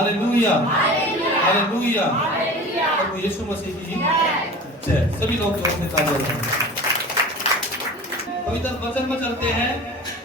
Hallelujah, हालेलुया। प्रभु यीशु मसीह की जय। सभी लोग जोर से तालियां बजाएं। पवित्र वचन में चलते हैं।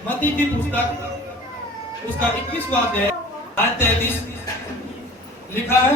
मत्ती की पुस्तक उसका 21वां अध्याय आयत 33 लिखा है,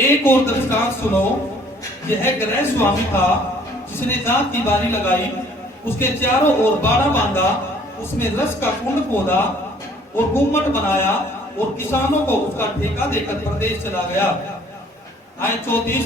एक और दृष्टांत सुनो। यह गृह स्वामी था जिसने दाख की बारी लगाई, उसके चारों ओर बाड़ा बांधा, उसमें रस का कुंड खोदा और गुम्मट बनाया और किसानों को उसका ठेका देकर प्रदेश चला गया। आयत 34,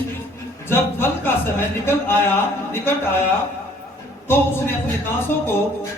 जब फल का समय निकट आया तो उसने अपने दासों को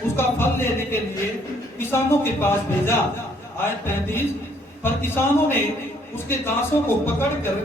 उसका फल लेने के लिए किसानों के पास भेजा। आयत 35, पर किसानों ने उसके दासों को पकड़कर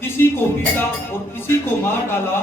किसी को पीटा और किसी को मार डाला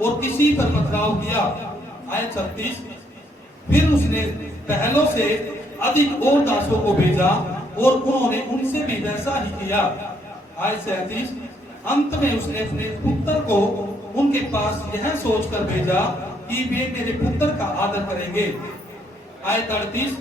और किसी पर पथराव किया। आयत 36, फिर उसने पहलों से अधिक और दासों को भेजा और उन्होंने उनसे भी वैसा ही किया। आयत 37, अंत में उसने अपने पुत्र को उनके पास यह सोचकर भेजा कि वे मेरे पुत्र का आदर करेंगे। आयत 38,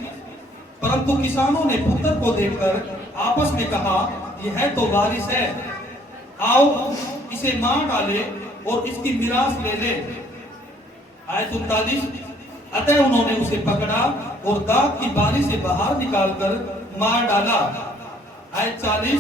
परंतु किसानों ने पुत्र को देखकर आपस में कहा, यह तो वारिस है, आओ इसे मार डाले और इसकी मिरास ले ले। आयत 39, अतः उन्होंने उसे पकड़ा और दाख की बारी से बाहर निकालकर मार डाला। आयत 40,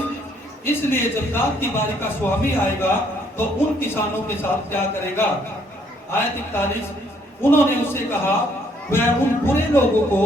इसलिए जब दाख की बारी का स्वामी आएगा तो उन किसानों के साथ क्या करेगा। आयत 41, उन्होंने उससे कहा, वह उन बुरे लोगों को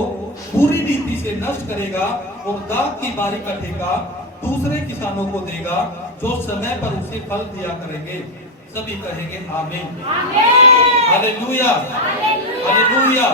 बुरी रीति से नष्ट करेगा और दाख की बारी का ठेका दूसरे किसानों को देगा जो समय पर उसे फल दिया करेंगे। सभी कहेंगे आमीन, हालेलुया, हालेलुया।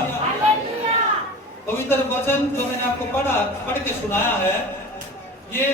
पवित्र वचन जो मैंने आपको पढ़ के सुनाया है, ये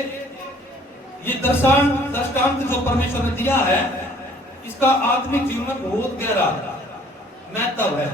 दृष्टांत जो परमेश्वर ने दिया है, इसका आत्मिक जीवन में बहुत गहरा महत्व है।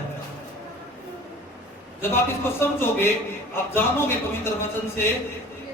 जब आप इसको समझोगे, आप जानोगे पवित्र वचन से,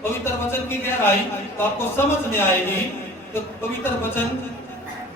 पवित्र वचन की गहराई, तो आपको समझ में आएगी तो पवित्र वचन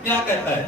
क्या कहता है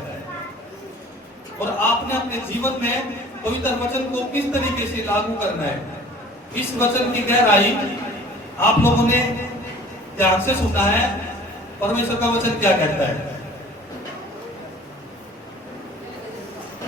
और आपने अपने जीवन में पवित्र वचन को किस तरीके से लागू करना है। इस वचन की गहराई आप लोगों ने ध्यान से सुना है। परमेश्वर का वचन क्या कहता है।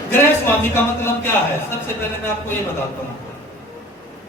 गृह स्वामी का मतलब क्या है, सबसे पहले मैं आपको ये बताता हूँ।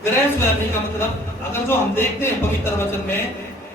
गृह स्वामी का मतलब, अगर जो हम देखते हैं पवित्र वचन में,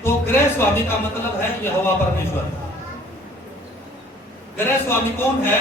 तो गृह स्वामी का मतलब है यहोवा परमेश्वर। गृह स्वामी कौन है,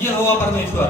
यहोवा परमेश्वर।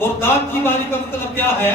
और दाख की बारी का मतलब क्या है,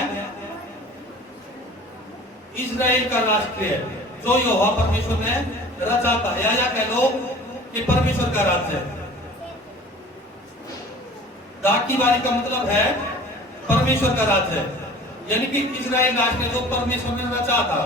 इजराइल का राष्ट्र है जो यहोवा परमेश्वर ने रचा था, या कह लो कि परमेश्वर का राज्य है। दाख की बारी का मतलब है परमेश्वर का राज्य है, यानी कि इजराइल राष्ट्र जो परमेश्वर ने रचा था,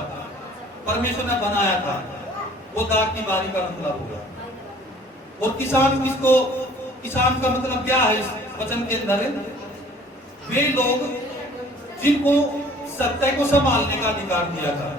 परमेश्वर ने बनाया था, वो दाख की बारी का मतलब होगा। और किसान किसान का मतलब क्या है इस वचन के अंदर, वे लोग जिनको सत्य को संभालने का अधिकार दिया था,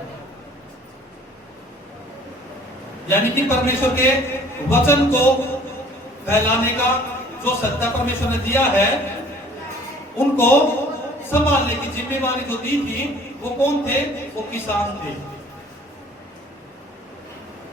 यानी कि परमेश्वर के वचन को फैलाने का जो सत्ता परमेश्वर ने दिया है, उनको संभालने की जिम्मेवारी जो दी थी, वो कौन थे, वो किसान थे।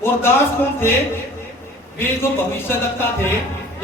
और दास कौन थे, वे जो भविष्यद्वक्ता थे,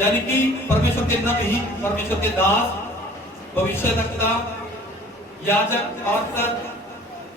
यानी कि परमेश्वर के नबी, परमेश्वर के दास, भविष्यद्वक्ता, याजक, पास्टर,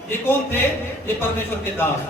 ये कौन थे, ये परमेश्वर के दास।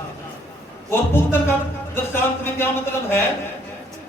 और पुत्र का दृष्टांत में क्या मतलब है,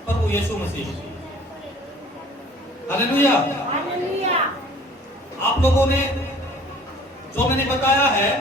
प्रभु यीशु मसीह। हालेलुया। आप लोगों ने जो मैंने बताया है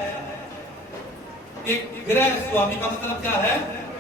कि गृह स्वामी का मतलब क्या है,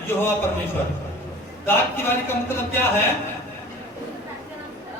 यहोवा परमेश्वर। दाख की बारी का मतलब क्या है,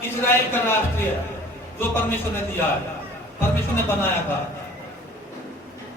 इजराइल का राष्ट्र जो परमेश्वर ने दिया है, परमेश्वर ने बनाया था।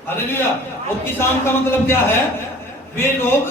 हालेलुया। और किसान का मतलब क्या है, वे लोग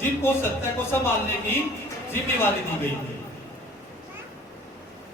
जिनको सत्य को संभालने की जिम्मेवारी दी गई थी।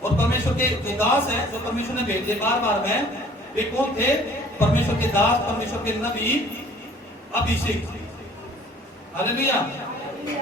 और परमेश्वर के जो दास है, जो परमेश्वर ने भेजे बार में, वे कौन थे, परमेश्वर के दास, परमेश्वर के नबी, अभिषेक। हालेलुया।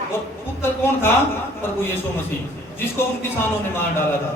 और पुत्र कौन था, प्रभु यीशु मसीह, जिसको उन किसानों ने मार डाला था।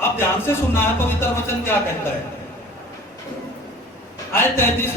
आप ध्यान से सुनना है पवित्र वचन क्या कहता है। आयत 33,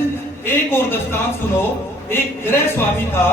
एक और दृष्टांत सुनो। एक गृह स्वामी था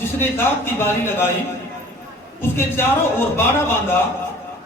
जिसने दाग की बारी लगाई, उसके चारों ओर बाड़ा बांधा,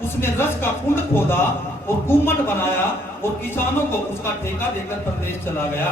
उसमें रस का कुंड खोदा और कुम्मट बनाया और किसानों को उसका ठेका देकर प्रदेश चला गया।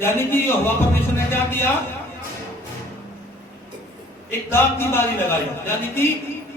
यानी कि यहोवा परमेश्वर ने क्या किया? एक दाग की बारी लगाई, यानी कि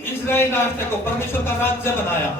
इस्राएल राष्ट्र को परमेश्वर का राज्य बनाया।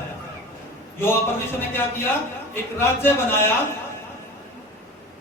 यहोवा परमेश्वर ने क्या किया? एक राज्य बनाया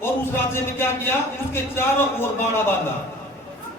और उस राज्य में क्या किया? उसके चारों ओर बाड़ा बांधा।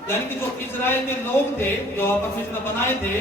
यानी कि जो इस्राएल के लोग थे, यहोवा परमेश्वर ने बनाए थे,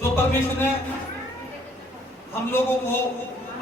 जो परमेश्वर ने हम लोगों को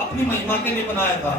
अपनी महिमा के लिए बनाया था,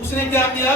उसने क्या किया?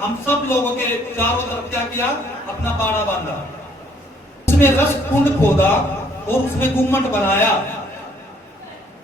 हम सब लोगों के चारों तरफ क्या किया? अपना बाड़ा बांधा, उसमें रस कुंड खोदा और उसमें गुम्मट बनाया।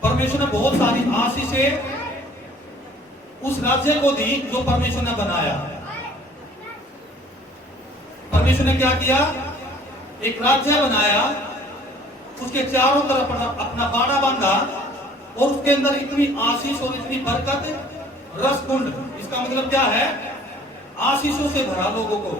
परमेश्वर ने बहुत सारी आशीषें उस राज्य को दी जो परमेश्वर ने बनाया। परमेश्वर ने क्या किया? एक राज्य बनाया, उसके चारों तरफ अपना बाड़ा बांधा और उसके अंदर इतनी आशीष और इतनी बरकत, रस कुंड, इसका मतलब क्या है? आशीषों से भरा लोगों को।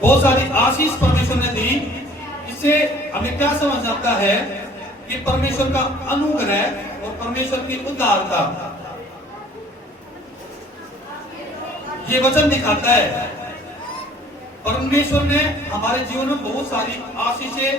बहुत सारी आशीष परमेश्वर ने दी। इससे हमें क्या समझ आता है कि परमेश्वर का अनुग्रह और परमेश्वर की उदारता, ये वचन दिखाता है। परमेश्वर ने हमारे जीवन में बहुत सारी आशीषें,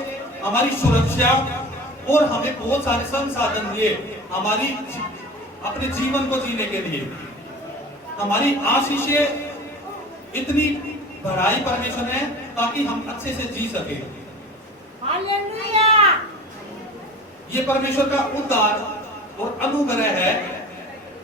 हमारी सुरक्षा और हमें बहुत सारे संसाधन दिए हमारी अपने जीवन को जीने के लिए। हमारी आशीषें इतनी बढ़ाई परमेश्वर ने ताकि हम अच्छे से जी सके। हालेलुया! ये परमेश्वर का उद्धार और अनुग्रह है।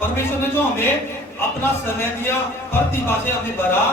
परमेश्वर ने जो हमें अपना समय दिया, प्रतिभा से हमें भरा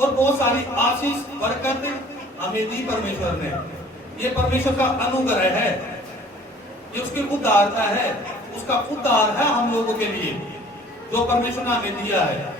और बहुत सारी आशीष बरकत हमें दी परमेश्वर ने। ये परमेश्वर का अनुग्रह है, ये उसकी उदारता है, उसका उद्धार है हम लोगों के लिए जो परमेश्वर ने हमें दिया है।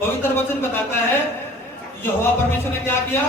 पवित्र वचन बताता है यहोवा परमेश्वर ने क्या किया?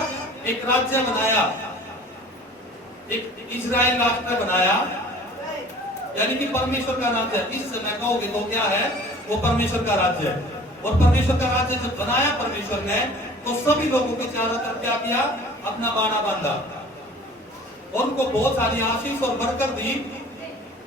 एक राज्य बनाया, एक इस्राएल राष्ट्र बनाया, यानी कि परमेश्वर का राज्य। इस समय कहोगे तो क्या है? वो परमेश्वर का राज्य है। और परमेश्वर का राज्य जब बनाया परमेश्वर ने, तो सभी लोगों के चारों तरफ क्या किया? अपना बाड़ा बांधा, उनको बहुत सारी आशीष और बरकत दी,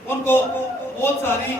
उनको बहुत सारी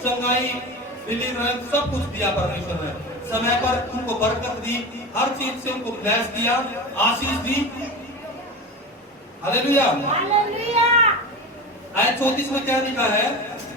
चंगाई, डिलीवरेंस, सब कुछ दिया परमेश्वर ने। समय पर उनको बरकत दी, हर चीज से उनको ब्लेस किया, आशीष दी। हालेलुया! हालेलुया! आयत 34 में क्या लिखा है?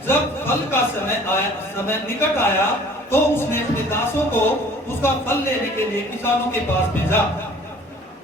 जब फल का समय निकट आया तो उसने अपने दासों को उसका फल लेने के लिए किसानों के पास भेजा।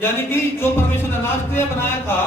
यानी कि जो परमेश्वर ने राष्ट्रीय बनाया था,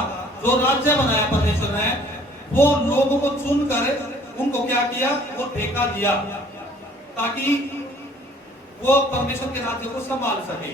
जो राज्य बनाया परमेश्वर ने, वो लोगों को चुनकर उनको क्या किया? वो ठेका दिया ताकि वो परमेश्वर के राज्य को संभाल सके।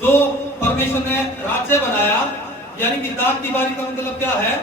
जो परमेश्वर ने राज्य बनाया, यानी कि दाग की बारी का मतलब क्या है?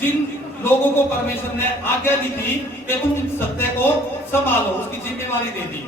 जिन लोगों को परमेश्वर ने आज्ञा दी थी कि तुम इस सत्य को संभालो, उसकी जिम्मेवारी दे दी।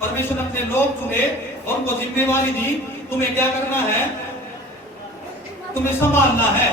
परमेश्वर ने अपने लोग चुने और उनको जिम्मेवारी दी, तुम्हें क्या करना है? तुम्हें संभालना है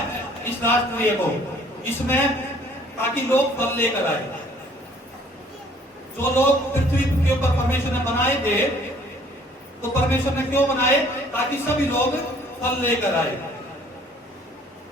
इस राष्ट्रीय को, इसमें, ताकि लोग फल लेकर आए। जो लोग पृथ्वी के ऊपर परमेश्वर ने बनाए थे, तो परमेश्वर ने क्यों बनाए? ताकि सभी लोग फल लेकर आए।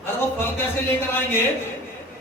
और वो फल कैसे लेकर आएंगे?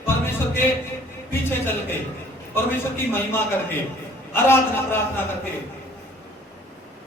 परमेश्वर के पीछे चल के, परमेश्वर की महिमा करके, आराधना प्रार्थना करके,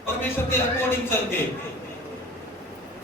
परमेश्वर के अकॉर्डिंग चल के,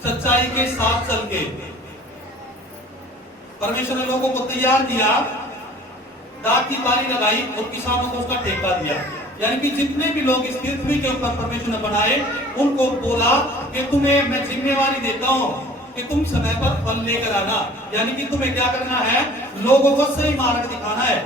सच्चाई के साथ चल के। परमेश्वर ने लोगों को तैयार किया, दाग की बारी लगाई और किसानों को उसका ठेका दिया। यानी कि जितने भी लोग इस पृथ्वी के ऊपर परमेश्वर ने बनाए, उनको बोला कि तुम्हें मैं जिम्मेवारी देता हूं कि तुम समय पर फल लेकर आना। यानी कि तुम्हें क्या करना है? लोगों को सही मार्ग दिखाना है,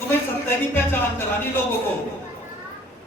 तुम्हें सत्य की पहचान करानी लोगों को,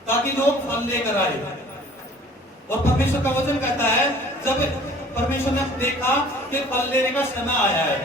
ताकि लोग फल लेकर आए। और परमेश्वर का वचन कहता है, जब परमेश्वर ने देखा कि फल लेने का समय आया है,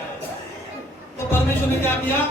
तो परमेश्वर ने क्या किया?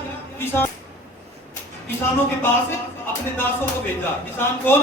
किसानों के पास अपने दासों को भेजा। किसान कौन?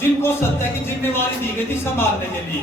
जिनको सत्य की जिम्मेवारी दी गई थी संभालने के लिए।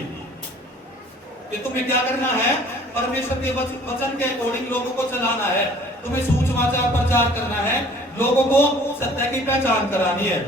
कि तुम्हें क्या करना है? परमेश्वर के वचन के अकॉर्डिंग लोगों को चलाना है, तुम्हें सुसमाचार प्रचार करना है, लोगों को सत्य की पहचान करानी है।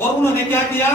और उन्होंने क्या किया,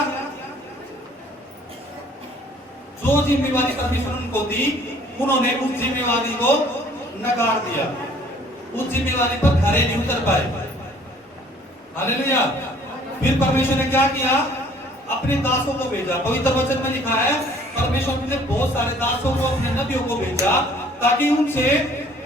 जो जिम्मेवारी परमेश्वर उनको दी, उन्होंने उस जिम्मेवारी को नकार दिया, उस जिम्मेवारी पर खरे नहीं उतर पाए। हालेलुया। फिर परमेश्वर ने क्या किया, अपने दासों को भेजा। पवित्र वचन में लिखा है परमेश्वर ने बहुत सारे दासों को, अपने नबियों को भेजा ताकि उनसे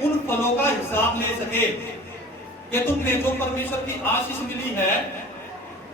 उन फलों का हिसाब ले सके कि तुमने जो परमेश्वर की आशीष मिली है,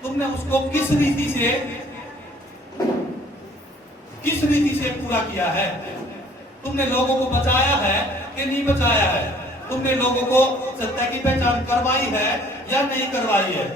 तुमने उसको किस रीति से पूरा किया है, तुमने लोगों को बचाया है कि नहीं बचाया है, तुमने लोगों को सत्य की पहचान करवाई है या नहीं करवाई है।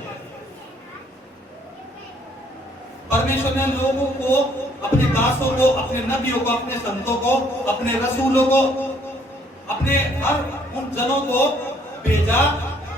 परमेश्वर ने लोगों को, अपने दासों को, अपने नबियों को, अपने संतों को, अपने रसूलों को, अपने हर उन जनों को भेजा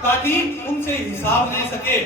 ताकि उनसे हिसाब ले सके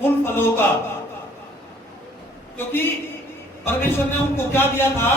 उन फलों का। क्योंकि परमेश्वर ने उनको क्या दिया था,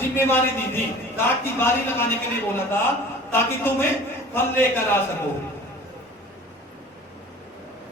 जिम्मेवारी दी थी, दाख की बारी लगाने के लिए बोला था ताकि तुम्हें फल लेकर आ सको।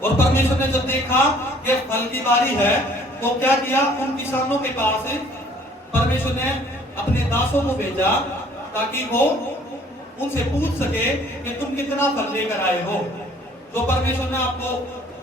और परमेश्वर ने जब देखा कि फल की बारी है तो क्या किया, उन किसानों के पास परमेश्वर ने अपने दासों को भेजा ताकि वो उनसे पूछ सके कि तुम कितना फल लेकर आए हो। जो परमेश्वर ने आपको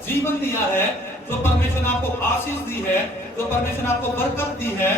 जीवन दिया है, जो परमेश्वर ने आपको आशीष दी है, जो परमेश्वर ने आपको बरकत दी है,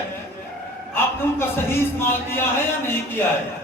आपने उनका सही इस्तेमाल किया है या नहीं किया है।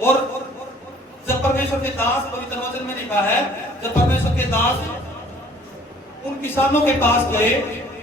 और जब परमेश्वर के दास, पवित्र वचन में लिखा है, जब परमेश्वर के दास उन किसानों के पास गए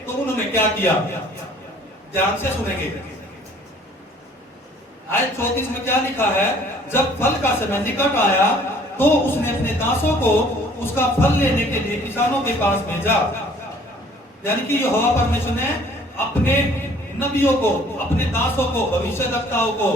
तो उन्होंने क्या किया, ध्यान से सुनेंगे। आयत 34 में क्या लिखा है, जब फल का समय निकट आया तो उसने अपने दासों को उसका फल लेने के लिए किसानों के पास भेजा। यानी कि यहोवा परमेश्वर ने अपने नबियों को, अपने दासों को, भविष्यद्वक्ताओं को,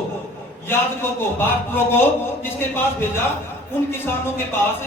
याजकों को, बारकों को किसके पास भेजा, उन किसानों के पास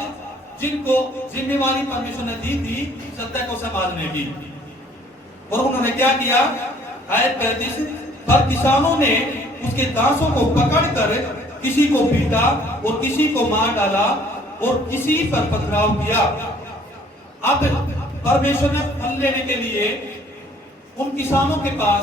जिनको जिम्मेवारी परमेश्वर ने दी थी सत्य को संभालने की। और उन्होंने क्या किया, आयत 35, पर किसानों ने उसके दासों को पकड़कर किसी को पीटा और किसी को मार डाला और किसी पर पथराव किया। अब परमेश्वर ने फल लेने के लिए उन किसानों के पास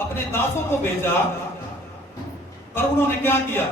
अपने दासों को भेजा, पर उन्होंने क्या किया,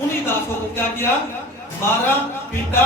उन्हीं दासों को क्या किया, मारा, पीटा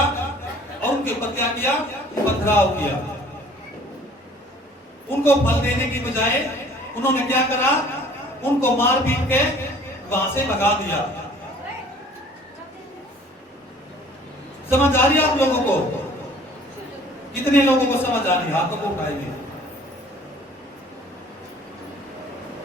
और उनके ऊपर क्या किया, पथराव किया। उनको फल देने की बजाय उन्होंने क्या करा, उनको मार पीट के वहां से भगा दिया। समझ आ रही है आप लोगों को? कितने लोगों को समझ आ रही है? हाथों को उठाएंगे।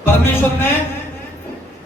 परमेश्वर ने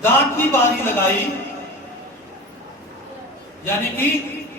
दाख की बारी लगाई, यानी कि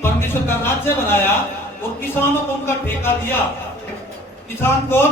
परमेश्वर का राज्य बनाया और किसानों को उनका ठेका दिया। किसान को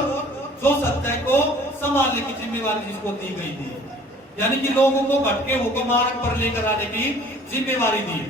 जो सत्य को संभालने की जिम्मेवारी जिसको दी गई थी, यानी कि लोगों को भटके हुए मार्ग पर लेकर आने की जिम्मेवारी दी।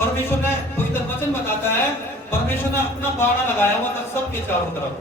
परमेश्वर ने, पवित्र वचन बताता है, परमेश्वर ने अपना बाड़ा लगाया हुआ था सबके चारों तरफ,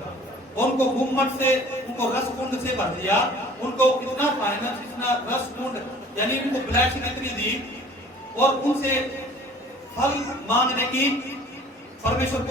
उनको गुम्मट से, उनको रस कुंड से भर दिया, उनको इतना फाइनेंस, इतना रस कुंड, यानी उनको ब्लैसिंग इतनी दी और उनसे फल मांगने की परमेश्वर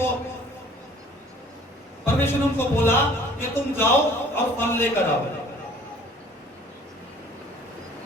ने उनको बोला कि तुम जाओ और फल लेकर आओ।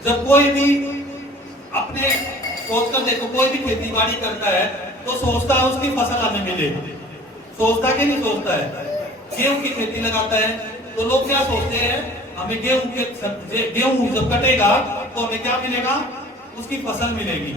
जब कोई भी अपने सोचकर देखो, कोई भी खेती बाड़ी करता है तो सोचता है उसकी फसल हमें मिले, सोचता कि नहीं सोचता है। गेहूं की खेती लगाता है तो लोग क्या सोचते हैं, हमें गेहूं जब कटेगा तो हमें क्या मिलेगा, उसकी फसल मिलेगी।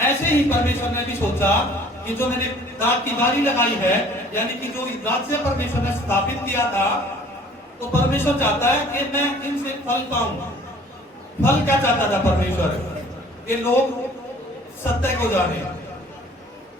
ऐसे ही परमेश्वर ने भी सोचा कि जो मैंने दाख की बारी लगाई है, यानी कि जो राज्य परमेश्वर ने स्थापित किया था, तो परमेश्वर चाहता है कि मैं इनसे फल पाऊं। फल क्या चाहता था परमेश्वर, कि लोग सत्य को जाने,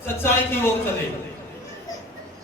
सच्चाई की ओर चले,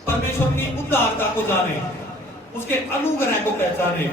परमेश्वर की उदारता को जाने, उसके अनुग्रह को पहचाने,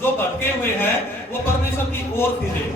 जो भटके हुए हैं वो परमेश्वर की ओर फिरे।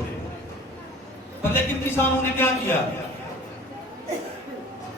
पर लेकिन किसानों ने क्या किया,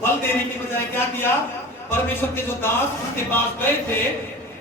फल देने की बजाय क्या किया, परमेश्वर के जो दास उसके पास गए थे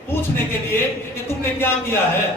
पूछने के लिए कि तुमने क्या किया है,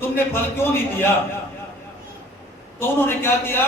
तुमने फल क्यों नहीं दिया। तो उन्होंने क्या किया,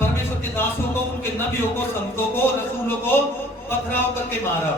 परमेश्वर के दासों को, उनके नबियों को, संतों को, रसूलों को पथराव करके मारा,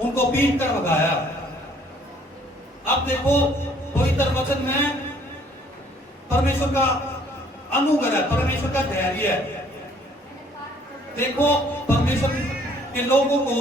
उनको पीट कर भगाया। अब देखो पवित्र वचन में परमेश्वर का अनुग्रह, परमेश्वर का धैर्य है। देखो परमेश्वर के लोगों को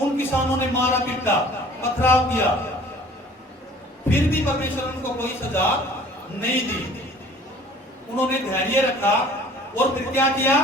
उन किसानों ने मारा पीटा, पथराव किया, फिर भी परमेश्वर ने उनको कोई सजा नहीं दी। उन्होंने धैर्य रखा और फिर क्या किया,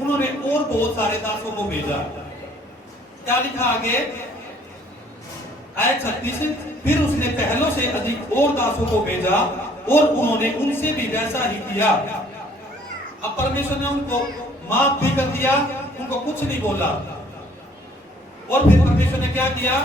उन्होंने और बहुत सारे दासों को भेजा। क्या लिखा आगे आयत 36, फिर उसने पहलों से अधिक और दासों को भेजा और उन्होंने उनसे भी वैसा ही किया। अब परमेश्वर ने उनको माफ भी कर दिया, उनको कुछ नहीं बोला। और फिर परमेश्वर ने क्या किया,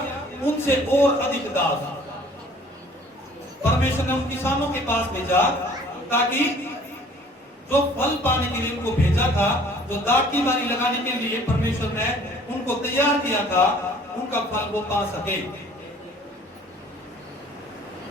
उनसे और अधिक दास परमेश्वर ने उन किसानों के पास भेजा, ताकि जो फल पाने के लिए उनको भेजा था, जो दाख की बारी लगाने के लिए परमेश्वर ने उनको तैयार किया था, उनका फल वो पा सके।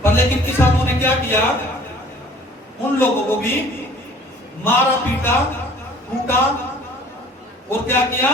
पर लेकिन किसानों ने क्या किया, उन लोगों को भी मारा पीटा कूटा और क्या किया,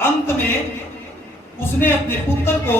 अंत में उसने अपने पुत्र को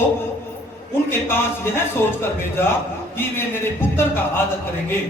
उनके पास यह सोचकर भेजा कि वे मेरे पुत्र का आदर करेंगे।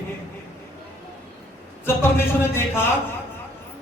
जब परमेश्वर ने देखा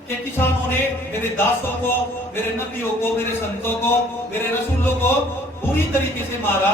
कि किसानों ने मेरे दासों को, मेरे नबियों को, मेरे संतों को, मेरे रसूलों को बुरी तरीके से मारा।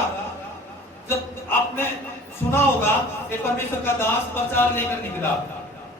जब आपने सुना होगा कि परमेश्वर का दास प्रचार लेकर निकला,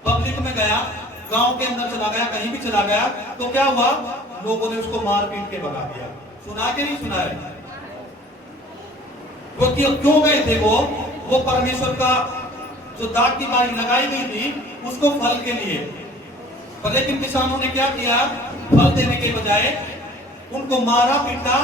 पब्लिक में गया, गांव के अंदर चला गया, कहीं भी चला गया, तो क्या हुआ, लोगों ने उसको मार पीट के भगा दिया। सुना के नहीं सुना है? वो क्यों गए थे? वो परमेश्वर का जो दाख की बारी लगाई गई थी उसको फल के लिए। पर लेकिन किसानों ने क्या किया, फल देने के बजाय उनको मारा पीटा।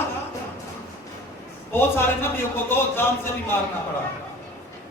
बहुत सारे नबियों को तो जान से भी मारना पड़ा।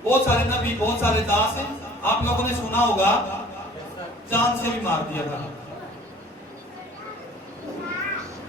बहुत सारे नबी, बहुत सारे दास, आप लोगों ने सुना होगा, जान से भी मार दिया था।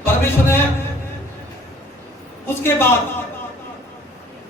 परमेश्वर ने उसके बाद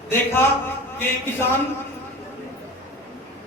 देखा कि किसान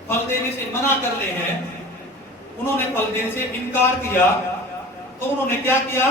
फल देने से मना कर रहे हैं, उन्होंने फल देने से इनकार किया, तो उन्होंने क्या किया,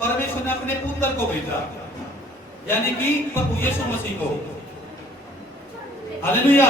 परमेश्वर ने अपने पुत्र को भेजा, यानी कि प्रभु यीशु मसीह को। हालेलुया।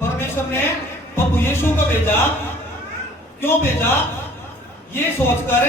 परमेश्वर ने प्रभु यीशु को भेजा। क्यों भेजा? ये सोचकर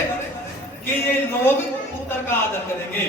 कि ये लोग पुत्र का आदर करेंगे।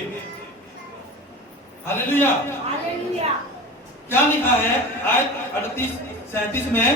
हालेलुया। क्या लिखा है आयत 38-37 में,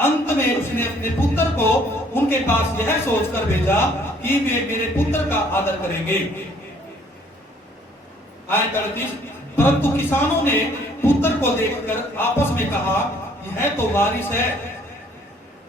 अंत में उसने अपने पुत्र को उनके पास यह सोचकर भेजा कि वे मेरे पुत्र का आदर करेंगे। आयत 38, परंतु किसानों ने पुत्र को देखकर आपस में कहा, यह तो वारिस है,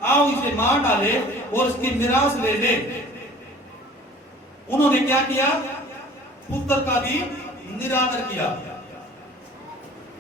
आओ इसे मार डाले और इसकी मिरास ले ले। उन्होंने क्या किया, पुत्र का भी निरादर किया।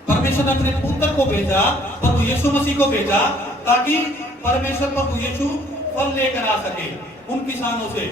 परमेश्वर ने अपने पुत्र को भेजा, प्रभु यीशु मसीह को भेजा, ताकि परमेश्वर प्रभु यीशु फल लेकर आ सके उन किसानों से।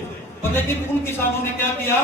पर लेकिन उन किसानों ने क्या किया,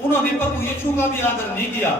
उन्होंने प्रभु यीशु का भी आदर नहीं किया।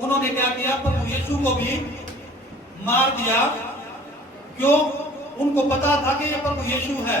उन्होंने क्या किया, प्रभु यीशु को भी मार दिया। क्यों? उनको पता था कि ये प्रभु यीशु है,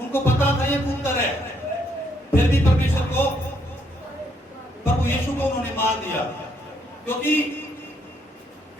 उनको पता था ये पुत्र है, फिर भी परमेश्वर को, प्रभु यीशु को उन्होंने मार दिया। क्योंकि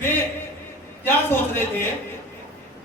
वे क्या सोच रहे थे,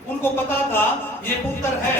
उनको पता था ये पुत्र है,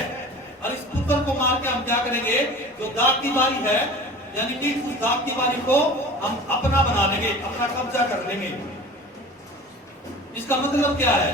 और इस पुत्र को मार के हम क्या करेंगे, जो दाख की बारी है, यानी कि उस दाख की बारी को हम अपना बना लेंगे, अपना कब्जा कर लेंगे। इसका मतलब क्या है?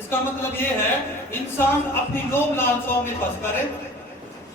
इसका मतलब ये है, इंसान अपनी लोभ लालसाओं में फंसकर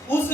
उस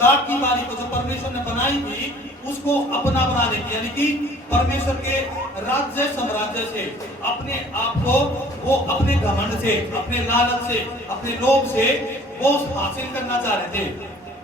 दाख की बारी को जो परमेश्वर ने बनाई थी उसको अपना बनाने की, यानी कि परमेश्वर के राज्य साम्राज्य से अपने आप को, वो अपने घमंड से, अपने लालच से, अपने लोभ से वो हासिल करना चाह रहे थे।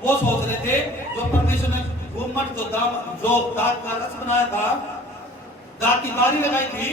वो सोच रहे थे जो परमेश्वर ने घूमट जो दाख का रस बनाया था, दाख की बारी लगाई थी,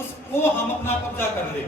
उसको हम अपना कब्जा कर ले।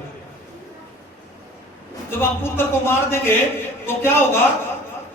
जब हम पुत्र को मार देंगे तो क्या होगा,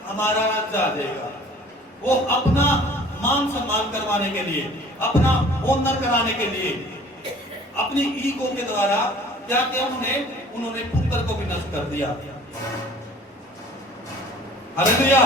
हमारा राज्य आ जाएगा। वो अपना मान सम्मान करवाने के लिए, अपना ऑनर कराने के लिए, अपनी ईगो के द्वारा क्या किया उन्होंने पुत्र को भी नष्ट कर दिया। हालेलुया।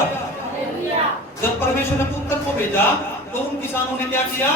जब परमेश्वर ने पुत्र को भेजा तो उन किसानों ने क्या किया,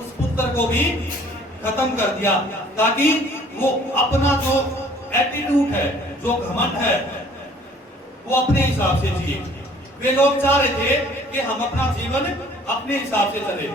उस पुत्र को भी खत्म कर दिया, ताकि वो अपना जो एटीट्यूड है, जो घमंड है, वो अपने हिसाब से जिए। वे लोग चाह रहे थे कि हम अपना जीवन अपने हिसाब से चले।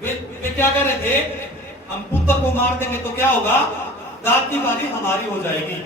वे क्या कह रहे थे, हम पुत्र को मार देंगे तो क्या होगा, दाग की बारी हमारी हो जाएगी।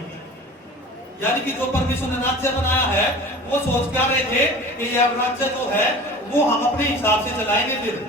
यानी कि जो परमेश्वर ने राज्य बनाया है, वो सोच क्या रहे थे कि यह राज्य जो है वो हम अपने हिसाब से चलाएंगे। फिर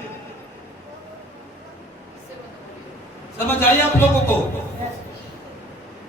समझ आई आप लोगों को?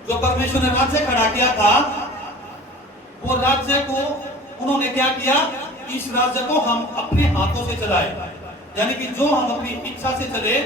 जो परमेश्वर ने राज्य खड़ा किया था, वो राज्य को उन्होंने क्या किया, इस राज्य को हम अपने हाथों से चलाए, यानी कि जो हम अपनी इच्छा से चले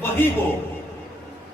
वही हो।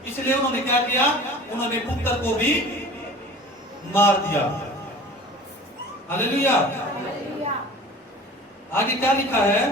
इसलिए उन्होंने क्या किया, उन्होंने पुत्र को भी मार दिया। हालेलुया। आगे क्या लिखा है,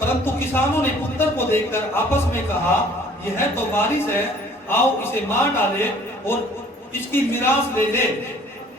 परंतु किसानों ने पुत्र को देखकर आपस में कहा, यह तो वारिस है, आओ इसे मार डाले और इसकी मिरास ले ले।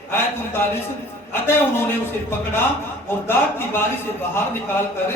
आयत 39, अतः उन्होंने उसे पकड़ा और दाग की बारी से बाहर निकाल कर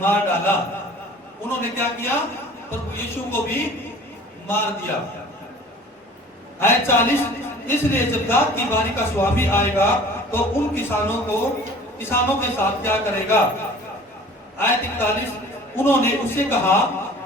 मार डाला। उन्होंने क्या किया, प्रभु यीशु को भी मार दिया। आयत 40, इसलिए जब दाग की बारी का स्वामी आएगा तो उन किसानों के साथ क्या करेगा। आयत 41, उन्होंने उससे कहा,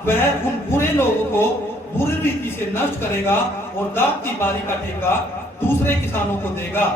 वह उन बुरे लोगों को बुरी रीति से नष्ट करेगा और दाग की बारी का ठेका दूसरे किसानों को देगा,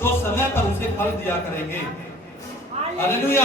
जो समय पर उसे फल दिया करेंगे। हालेलुया।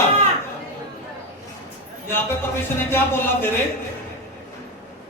यहाँ पे परमेश्वर ने क्या बोला, फिर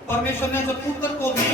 परमेश्वर ने जब पुत्र को भी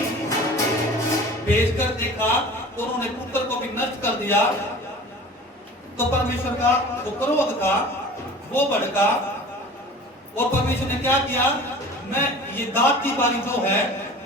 भेजकर देखा तो उन्होंने पुत्र को भी नष्ट कर दिया, तो परमेश्वर का जो क्रोध था वो भड़का और परमेश्वर ने क्या किया, मैं ये दाग की बारी जो है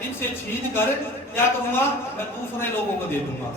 इनसे छीन कर क्या करूंगा, मैं दूसरे लोगों को दे दूंगा।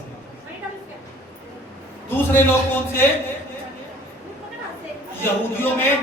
दूसरे लोग कौन से, यहूदियों में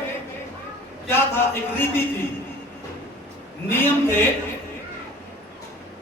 क्या था, एक रीति थी, नियम थे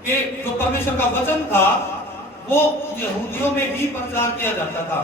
कि जो परमेश्वर का वचन था वो यहूदियों में ही प्रचार किया जाता था।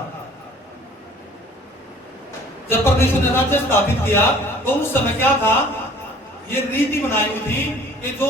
जब परमेश्वर ने राज्य स्थापित किया तो उस समय क्या था, ये रीति बनाई हुई थी कि जो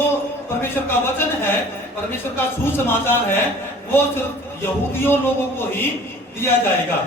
परमेश्वर का वचन है, परमेश्वर का सुसमाचार है, वो सिर्फ यहूदियों लोगों को ही दिया जाएगा,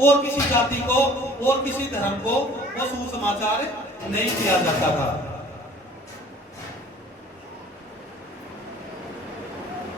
और किसी जाति को और किसी धर्म को वो सुसमाचार नहीं दिया जाता था।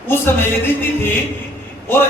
उस समय ये रीति थी और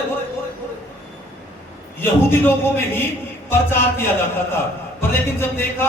यहूदी लोगों में ही प्रचार किया जाता था। पर लेकिन जब देखा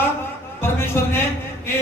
परमेश्वर ने कि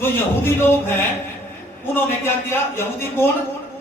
जो यहूदी लोग हैं उन्होंने क्या किया, यहूदी कौन,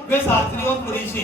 वे शास्त्री और फरीसी,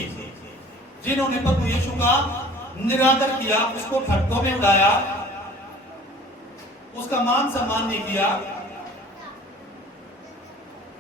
जिन्होंने प्रभु यीशु का निरादर किया, उसको ठट्ठों में उड़ाया, उसका मान सम्मान नहीं किया,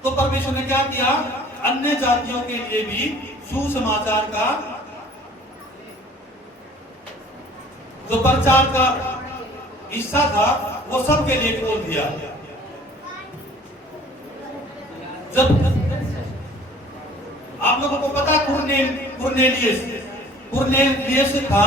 तो परमेश्वर ने क्या किया, अन्य जातियों के लिए भी सुसमाचार का जो प्रचार का हिस्सा था वो सबके लिए खोल दिया। जब आप लोगों को पता कुरनेलियस था,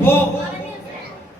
वो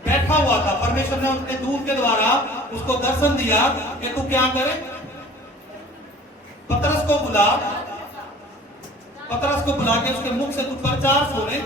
बैठा हुआ था, परमेश्वर ने अपने दूत के द्वारा उसको दर्शन दिया कि तू क्या करे, पतरस को बुला के उसके मुख से तू प्रचार सुने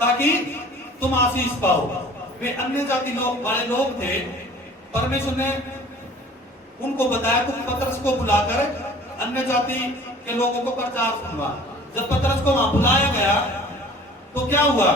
ताकि तुम आशीष पाओ। वे अन्य जाति वाले लोग थे, परमेश्वर ने उनको बताया तुम पतरस को बुलाकर अन्य जाति के लोगों को प्रचार सुनवा। जब पतरस को वहां बुलाया गया तो क्या हुआ,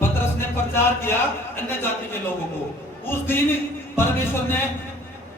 पतरस ने प्रचार किया अन्य जाति के लोगों को। उस दिन परमेश्वर ने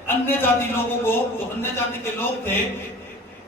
अन्य जाति लोगों को, जो अन्य जाति के लोग थे,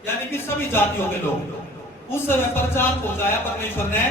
यानी कि सभी जातियों के लोग, उस समय प्रचार पहुंचाया परमेश्वर ने।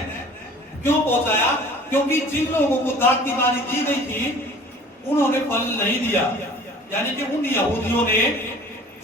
क्यों पहुंचाया, क्योंकि जिन लोगों को दाग की बारी दी गई थी उन्होंने फल नहीं दिया, यानी कि उन यहूदियों ने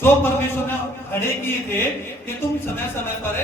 जो परमेश्वर ने खड़े किए थे कि तुम समय समय पर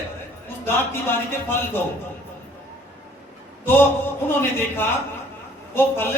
उस दाग की बारी के फल दो, तो उन्होंने देखा वो फल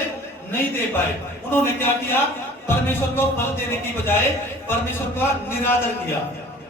नहीं दे पाए। उन्होंने क्या किया, परमेश्वर को फल देने की बजाय परमेश्वर का निरादर किया,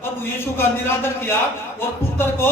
प्रभु यीशु का निरादर किया और पुत्र को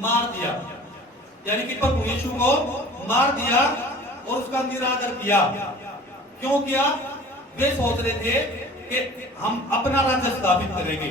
मार दिया, यानी कि प्रभु यीशु को मार दिया और उसका निरादर किया। क्यों किया? वे सोच रहे थे कि हम अपना राज्य स्थापित करेंगे।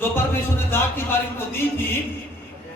जो परमेश्वर ने दाग की बारी उनको दी थी,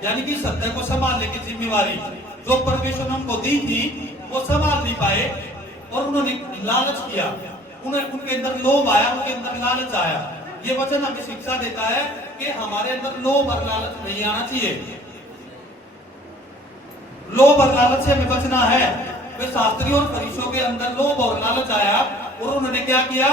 यानी कि सत्य को संभालने की जिम्मेवारी जो परमेश्वर ने उनको दी थी, वो संभाल नहीं पाए और उन्होंने लालच किया। उनके अंदर लोभ आया, उनके अंदर लालच आया। ये वचन हमें शिक्षा देता है कि हमारे अंदर लोभ और लालच नहीं आना चाहिए। लोभ और लालच से हमें बचना है। वे शास्त्रियों और फरीसियों के अंदर लोभ और लालच आया और उन्होंने क्या किया?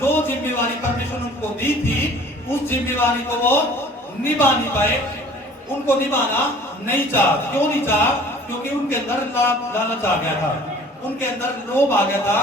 जो जिम्मेवारी परमेश्वर ने उनको दी थी, उस जिम्मेवारी को वो निभा नहीं पाए। उनको निभाना नहीं चाहा। क्यों नहीं चाहा? क्योंकि उनके अंदर लालच आ गया था, उनके अंदर लोभ आ गया था।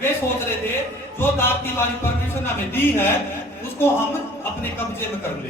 वे सोच रहे थे जो दाग की बारी परमेश्वर ने हमें दी है, उसको हम अपने कब्जे में कर ले।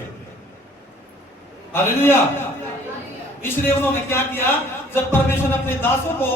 हालेलुया। इसलिए उन्होंने क्या किया? जब परमेश्वर ने अपने दासों को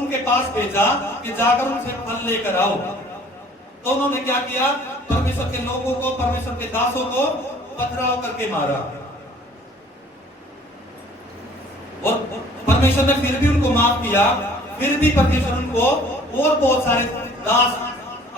उनके पास भेजा कि जाकर उनसे फल लेकर आओ, तो उन्होंने क्या किया? परमेश्वर के लोगों को, परमेश्वर के दासों को पथराव करके मारा। और परमेश्वर ने फिर भी उनको माफ किया। फिर भी परमेश्वर उनको और बहुत सारे दास,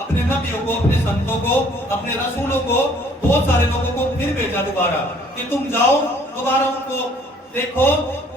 अपने नबियों को, अपने संतों को, अपने रसूलों को, बहुत सारे लोगों को फिर भेजा दोबारा कि तुम जाओ दोबारा उनको देखो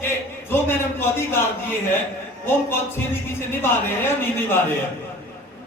कि जो मैंने उनको अधिकार दिए हैं वो उनको अच्छी रीति से निभा रहे हैं या नहीं निभा रहे हैं।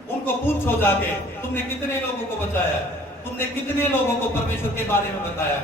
उनको पूछो जाके, तुमने कितने लोगों को बचाया, तुमने कितने लोगों को परमेश्वर के बारे में बताया,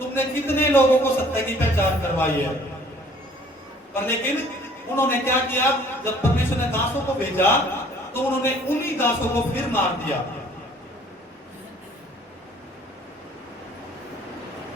तुमने कितने लोगों को सत्य की पहचान करवाई है। पर लेकिन उन्होंने क्या किया? जब परमेश्वर ने दासों को भेजा तो उन्होंने उन्हीं दासों को फिर मार दिया।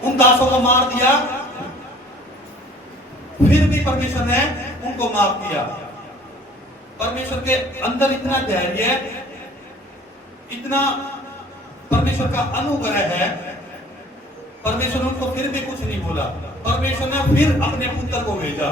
उन दासों को मार दिया। फिर भी परमेश्वर ने उनको माफ किया। परमेश्वर के अंदर इतना धैर्य, इतना परमेश्वर का अनुग्रह है, परमेश्वर ने उनको फिर भी कुछ नहीं बोला। परमेश्वर ने फिर अपने पुत्र को भेजा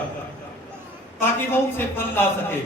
ताकि वो उनसे फल ला सके।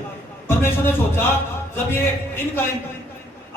परमेश्वर ने सोचा जब ये इनका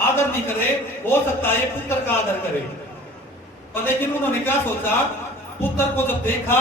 आदर नहीं करे, हो सकता है ये पुत्र का आदर करे। पर लेकिन उन्होंने क्या सोचा? पुत्र को जब देखा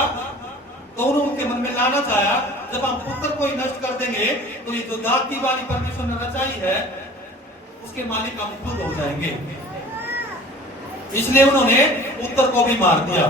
तो उनके मन में लालच आया, जब हम पुत्र को ही नष्ट कर देंगे तो ये जो दाग की बारी परमेश्वर ने रचाई है, उसके मालिक हम खुद हो जाएंगे। इसलिए उन्होंने पुत्र को भी मार दिया,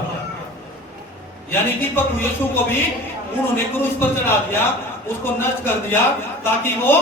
यानी कि प्रभु यीशु को भी उन्होंने क्रूस पर चढ़ा दिया, उसको नष्ट कर दिया ताकि वो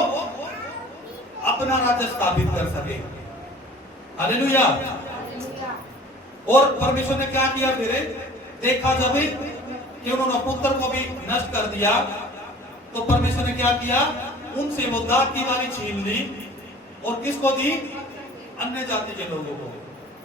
अपना राज्य स्थापित कर सके। हालेलुया। और परमेश्वर ने क्या किया? फिर देखा जब कि उन्होंने पुत्र को भी नष्ट कर दिया, तो परमेश्वर ने क्या किया? उनसे वो दाग की बारी छीन ली और किसको दी? अन्य जाति के लोगों को,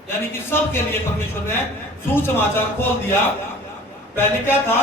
यानी कि सबके लिए परमेश्वर ने सुसमाचार खोल दिया। पहले क्या था?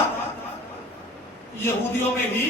यहूदियों में ही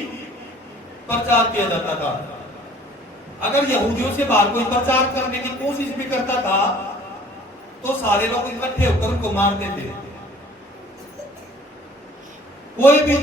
प्रचार किया जाता था। अगर यहूदियों से बाहर कोई प्रचार करने की कोशिश भी करता था तो सारे लोग इकट्ठे होकर उनको मारते थे। कोई भी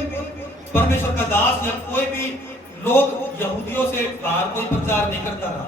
परमेश्वर का दास या कोई भी लोग यहूदियों से बाहर कोई प्रचार नहीं करता था।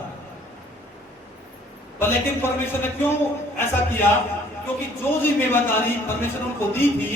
पर लेकिन परमेश्वर ने क्यों ऐसा किया? क्योंकि जो जिम्मेदारी परमेश्वर ने उनको दी थी,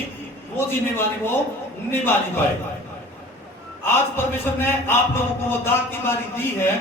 वो जिम्मेदारी वो निभा नहीं पाए। आज परमेश्वर ने आप लोगों को वो दाग की बारी दी है,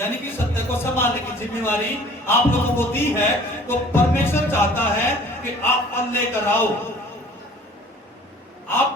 यानी कि सत्य को संभालने की जिम्मेदारी आप लोगों को दी है। तो परमेश्वर चाहता है कि आप फल लेकर आओ। आप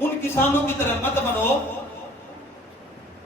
उन किसानों की तरह मत बनो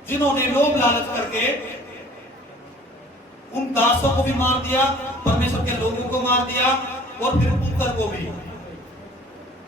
जिन्होंने लोभ लालच करके उन दासों को भी मार दिया, परमेश्वर के लोगों को मार दिया और फिर पुत्र को भी।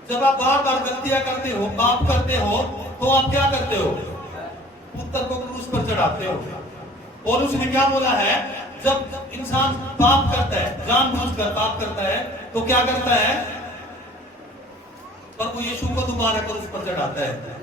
जब आप बार बार गलतियां करते हो, पाप करते हो, तो आप क्या करते हो? पुत्र को क्रूस पर चढ़ाते हो। और उसने क्या बोला है? जब इंसान पाप करता है, जानबूझकर पाप करता है, तो क्या करता है? प्रभु यीशु को दोबारा क्रूस पर चढ़ाता है।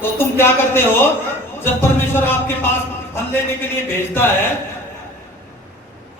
तो तुम क्या करते हो? जब परमेश्वर आपके पास फल लेने के लिए भेजता है,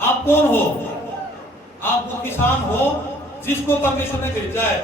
आप कौन हो? आप वो किसान हो जिसको परमेश्वर ने भेजा है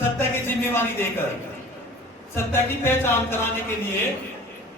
सत्य की जिम्मेवारी देकर, सत्य की पहचान कराने के लिए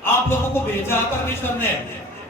आप लोगों को भेजा परमेश्वर ने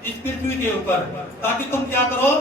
इस पृथ्वी के ऊपर, ताकि तुम क्या करो?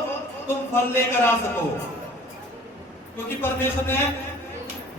तुम फल लेकर आ सको। क्योंकि परमेश्वर ने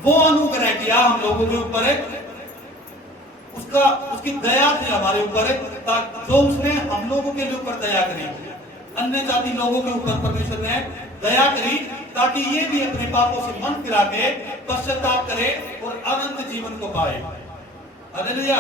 वो अनुग्रह किया हम लोगों के ऊपर, उसकी दया थी हमारे ऊपर, जो उसने हम लोगों के ऊपर दया करी, अन्य जाति लोगों के ऊपर परमेश्वर ने दया करी, ताकि ये भी अपने पापों से मन फिरा के पश्चाताप करे और अनंत जीवन को पाए। हालेलुया।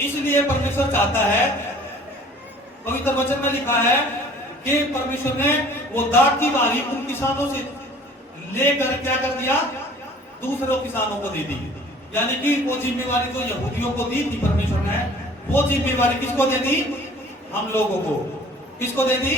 इसलिए परमेश्वर चाहता है, पवित्र वचन में लिखा है कि परमेश्वर ने वो दाख की बारी उन किसानों से लेकर क्या कर दिया, दूसरों किसानों को दे दी। यानी कि वो जिम्मेवारी जो यहूदियों को दी थी परमेश्वर ने, वो जिम्मेवारी किसको दे दी, हम लोगों को। किसको दे दी,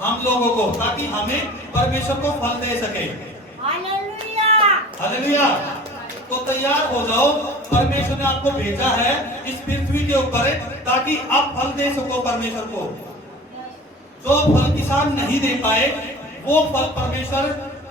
हम लोगों को, ताकि हमें परमेश्वर को फल दे सके। हालेलुया। हालेलुया। तो तैयार हो जाओ, परमेश्वर ने आपको भेजा है इस पृथ्वी के ऊपर ताकि आप फल दे सको परमेश्वर को। जो फल किसान नहीं दे पाए, वो फल परमेश्वर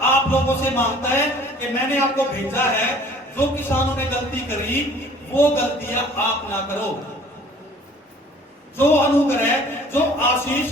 आप लोगों से मांगता है कि मैंने आपको भेजा है, जो किसानों ने गलती करी वो गलतियां आप ना करो। जो अनुग्रह, जो आशीष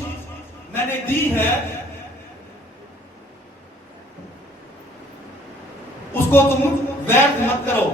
मैंने दी है, उसको तुम व्यर्थ मत करो,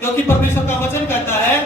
क्योंकि परमेश्वर का वचन कहता है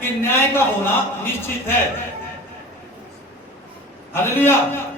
कि न्याय का होना निश्चित है। हालेलुया।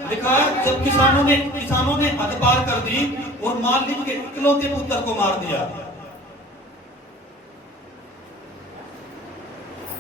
लिखा है जब किसानों ने हद पार कर दी और मालिक के इकलौते पुत्र को मार दिया।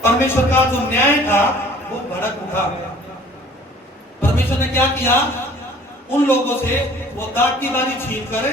परमेश्वर का जो न्याय था वो भड़क उठा। परमेश्वर ने क्या किया, उन लोगों से वो दाख की बारी छीन कर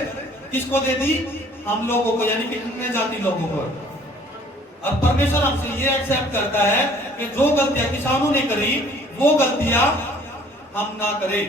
किसको दे दी, हम लोगों को, यानी कि अन्य जाति लोगों को। अब परमेश्वर हमसे ये एक्सेप्ट करता है कि जो गलतियां किसानों ने करी वो गलतियां हम ना करें।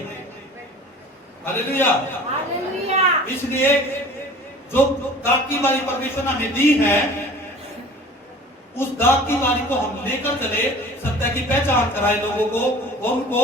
हालेलुया। हालेलुया। इसलिए जो दाख की बारी परमेश्वर ने हमें दी है, उस दाख की बारी को हम लेकर चले, सत्य की पहचान कराए लोगों को, उनको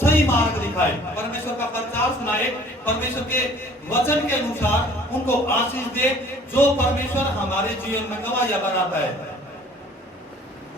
सही मार्ग दिखाए, परमेश्वर का प्रचार सुनाए, परमेश्वर के वचन के अनुसार उनको आशीष दे। जो परमेश्वर हमारे जीवन में गवाहियां बनाता है,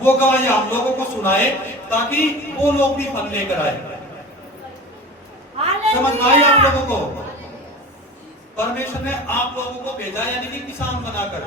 वो गवाहियां हम लोगों को सुनाए, ताकि वो लोग भी फल लेकर आए। समझ में आई आप लोगों को? परमेश्वर ने आप लोगों को भेजा, यानी कि किसान बनाकर,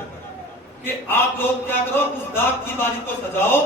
कि आप लोग क्या करो, उस दाख की बारी को सजाओ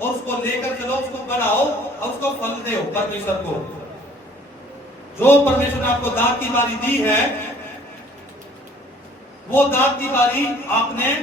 और उसको लेकर चलो, उसको बढ़ाओ और उसको फल दो परमेश्वर को। जो परमेश्वर ने आपको दाख की बारी दी है, वो दाख की बारी आपने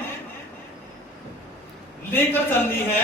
लेकर चलनी है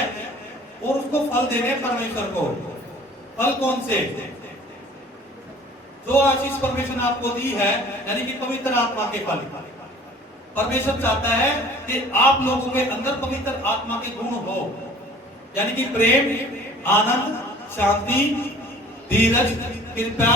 और उसको फल देने परमेश्वर को। फल कौन से? जो आशीष परमेश्वर ने आपको दी है, यानी कि पवित्र आत्मा के फल। परमेश्वर चाहता है कि आप लोगों के अंदर पवित्र आत्मा के गुण हो, यानी कि प्रेम, आनंद, शांति, धीरज, कृपा,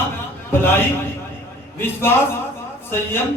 भलाई, विश्वास, संयम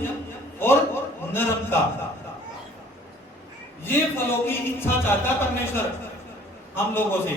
और नम्रता। ये फलों की इच्छा चाहता है परमेश्वर हम लोगों से।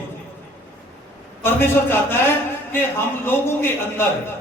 परमेश्वर चाहता है कि हम लोगों के अंदर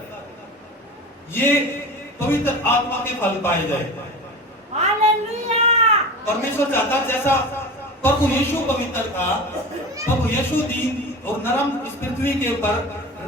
ये पवित्र आत्मा के फल पाए जाए। हालेलुया। परमेश्वर चाहता है जैसा प्रभु यीशु पवित्र था, प्रभु यीशु दीन और नरम इस पृथ्वी के ऊपर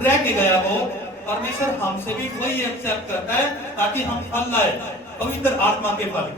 रह के गया, वो परमेश्वर हमसे भी वही एक्सेप्ट करता है, ताकि हम फल लाए, पवित्र आत्मा के फल,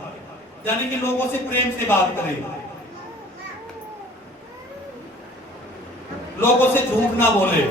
यानी कि लोगों से प्रेम से बात करें, लोगों से झूठ ना बोले,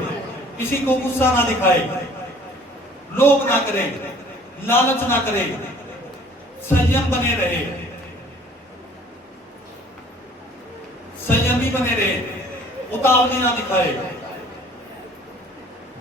किसी को गुस्सा ना दिखाए, लोभ ना करें, लालच ना करें, संयम बने रहे, संयमी बने रहे, उतावली ना दिखाए।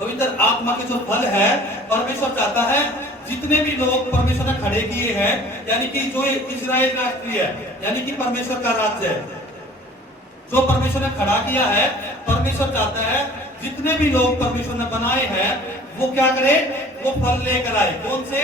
पवित्र आत्मा के जो फल है, परमेश्वर चाहता है जितने भी लोग परमेश्वर ने खड़े किए हैं, यानी कि जो इस्राएल राष्ट्र है, यानी कि परमेश्वर का राज्य है, जो परमेश्वर ने खड़ा किया है, परमेश्वर चाहता है जितने भी लोग परमेश्वर ने बनाए हैं, वो क्या करे, वो फल लेकर आए। कौन से?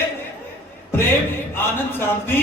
प्रेम, आनंद, शांति,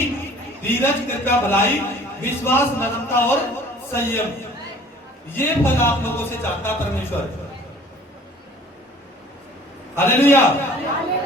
धीरज, कृपा, भलाई, विश्वास, नम्रता और संयम। ये फल आप लोगों से चाहता परमेश्वर। हालेलुया।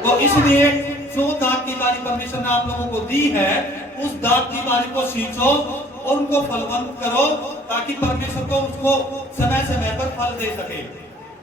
तो इसलिए जो दाख की बारी परमेश्वर ने आप लोगों को दी है, उस दाख की बारी को सींचो और उनको फलवंत करो, ताकि परमेश्वर को उसको समय समय पर फल दे सके।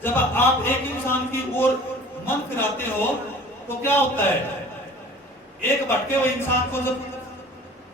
जब आप एक इंसान की ओर मन फिराते हो तो क्या होता है, एक भटके हुए इंसान को जब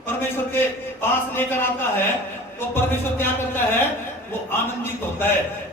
परमेश्वर के पास लेकर आता है तो परमेश्वर क्या करता है, वो आनंदित होता है।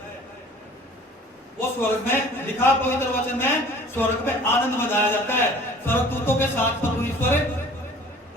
वो स्वर्ग में लिखा पवित्र वचन में, स्वर्ग में आनंद मनाया जाता है। स्वर्गदूतों के साथ प्रभु ईश्वर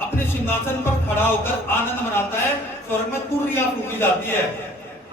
अपने सिंहासन पर खड़ा होकर आनंद मनाता है। स्वर्ग में तुरहियां फूंकी जाती है।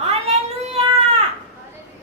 हालेलुया।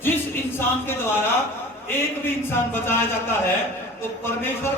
जिस इंसान के द्वारा एक भी इंसान बचाया जाता है तो परमेश्वर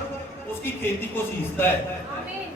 उसकी खेती को सींचता है। आमीन।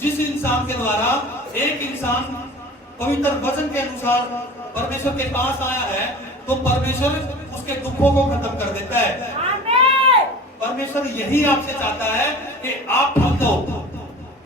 जिस इंसान के द्वारा एक इंसान पवित्र वचन के अनुसार परमेश्वर के पास आया है तो परमेश्वर उसके दुखों को खत्म कर देता है। आमीन। परमेश्वर यही आपसे चाहता है कि आप फल दो।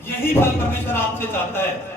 यही फल परमेश्वर आपसे चाहता है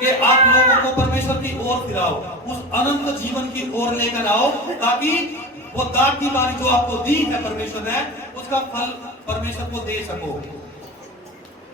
कि आप लोगों को परमेश्वर की ओर फिराओ, उस अनंत जीवन की ओर लेकर आओ, ताकि वो दाग की बारी जो आपको दी है परमेश्वर ने, उसका फल परमेश्वर को दे सको।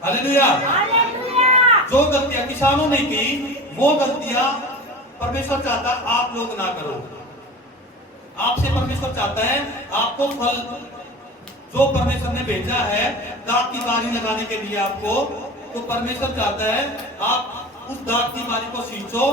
हालेलुया। हालेलुया। जो गलतियां किसानों ने की, वो गलतियां परमेश्वर चाहता आप लोग ना करो। आपसे परमेश्वर चाहता है आपको फल जो परमेश्वर ने भेजा है दाग की बारी लगाने के लिए आपको, तो परमेश्वर चाहता है आप उस दाग की बारी को सींचो,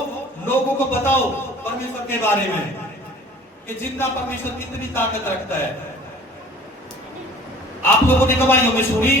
लोगों को बताओ परमेश्वर के बारे में कि जिंदा परमेश्वर कितनी ताकत रखता है। आप लोगों ने गवाहियों में सुनी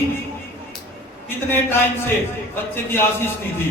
कितने टाइम से बच्चे की आशीष नहीं थी,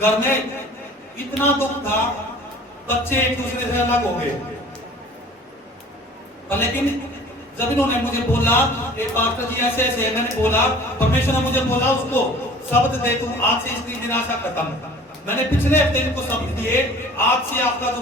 घर में इतना दुख था, बच्चे एक दूसरे से अलग हो गए। लेकिन जब इन्होंने मुझे बोला कि पास्टर जी ऐसे ऐसे, मैंने बोला परमेश्वर ने मुझे बोला उसको शब्द दे, तू आज से इसकी निराशा खत्म। मैंने पिछले हफ्ते इनको शब्द दिए, आज से आपका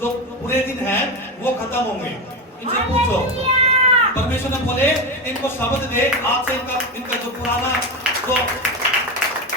जो बुरे दिन है वो खत्म होंगे। इनसे पूछो, परमेश्वर ने बोले इनको शब्द दे, आज से इनका जो पुराना जो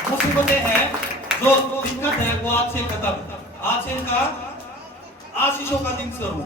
मुसीबतें हैं, जो दिक्कत है वो आज से खत्म। आज से इनका आशीषों का दिन शुरू।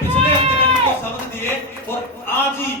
पिछले हफ्ते मैंने इनको शब्द दिए और आज ही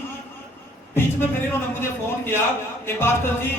बीच में फिर इन्होंने मुझे फोन किया कि पास्टर जी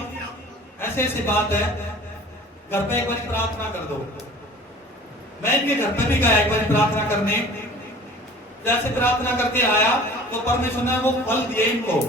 ऐसे ऐसी बात है, घर पे एक बार प्रार्थना कर दो। मैं इनके घर पे भी गया एक बार प्रार्थना करने। जैसे प्रार्थना करके आया तो परमेश्वर ने वो फल दिए इनको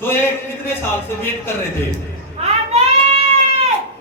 जो ये कितने साल से वेट कर रहे थे।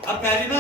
अब कह रही ना,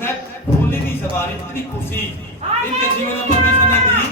मैं भूल ही नहीं सका, इतनी खुशी इनके जीवन में परमेश्वर ने दी।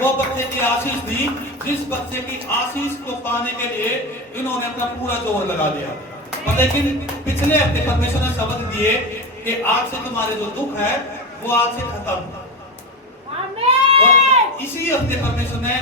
वो बच्चे की आशीष दी, जिस बच्चे की आशीष को पाने के लिए इन्होंने अपना पूरा जोर लगा दिया। लेकिन पिछले हफ्ते परमेश्वर ने शब्द दिए कि आज से तुम्हारे जो दुख है वो आज से खत्म। और इसी हफ्ते परमेश्वर ने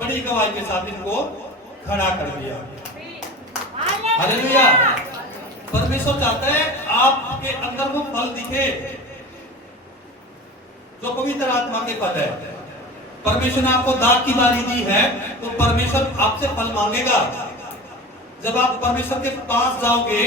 बड़ी गवाही के साथ इनको खड़ा कर दिया। हालेलुया। परमेश्वर चाहता है आपके अंदर वो फल दिखे जो पवित्र आत्मा के फल है। परमेश्वर ने आपको दाग की बारी दी है तो परमेश्वर आपसे फल मांगेगा। जब आप परमेश्वर के पास जाओगे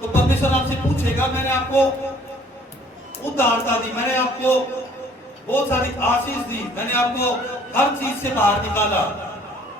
तो परमेश्वर आपसे पूछेगा, मैंने आपको उदारता दी, मैंने आपको बहुत सारी आशीष दी, मैंने आपको हर चीज से बाहर निकाला,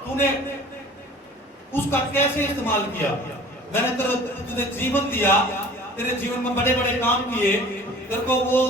तूने उसका कैसे इस्तेमाल किया? मैंने तुझे जीवन दिया, तेरे जीवन में बड़े बड़े काम किए, तेरे को वो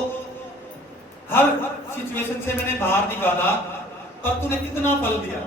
हर सिचुएशन से मैंने बाहर निकाला, पर तूने कितना फल दिया?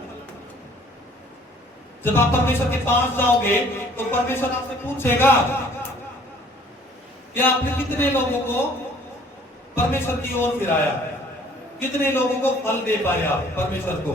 जब आप परमेश्वर के पास जाओगे तो परमेश्वर आपसे पूछेगा कि आपने कितने लोगों को परमेश्वर की ओर फिराया, कितने लोगों को फल दे पाया परमेश्वर को।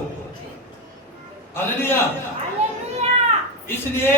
हालेलुया। इसलिए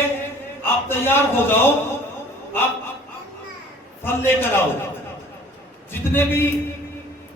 आप तैयार हो जाओ, आप फल लेकर आओ। जितने भी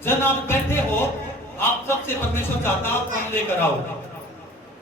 जन आप बैठे हो, आप सबसे परमेश्वर चाहता आप फल लेकर आओ।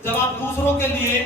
जब आप दूसरों के लिए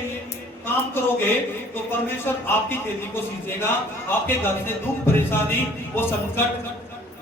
काम करोगे तो परमेश्वर आपकी खेती को सींचेगा। आपके घर से दुख परेशानी वो संकट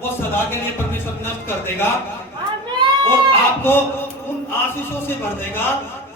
वो सदा के लिए परमेश्वर नष्ट कर देगा और आपको उन आशीषों से भर देगा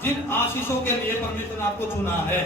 जिन आशीषों के लिए परमेश्वर ने आपको चुना है,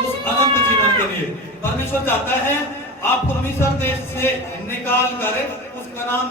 उस अनंत जीवन के लिए। परमेश्वर चाहता है आपको मिस्र देश से निकाल कर उस कनान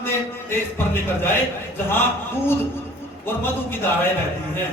देश पर लेकर जाए जहां दूध और मधु की धाराएं बहती हैं,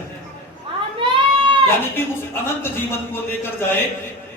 यानी कि उस अनंत जीवन को लेकर जाए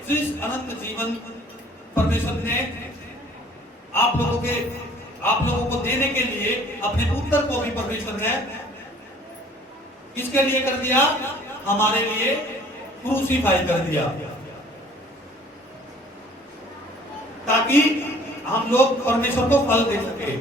जिस अनंत जीवन परमेश्वर ने आप लोगों को देने के लिए अपने पुत्र को भी परमेश्वर ने किसके लिए कर दिया? हमारे लिए क्रूसीफाई कर दिया, ताकि हम लोग परमेश्वर को फल दे सके।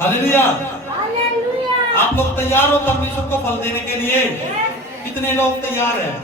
हालेलुया। हालेलुया। आप लोग तैयार हो परमेश्वर को फल देने के लिए? कितने लोग तैयार हैं?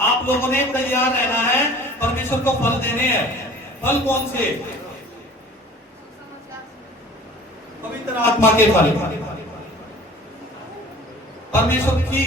आप लोगों ने तैयार रहना है परमेश्वर को फल देने हैं। फल कौन से? पवित्र आत्मा के फल। परमेश्वर की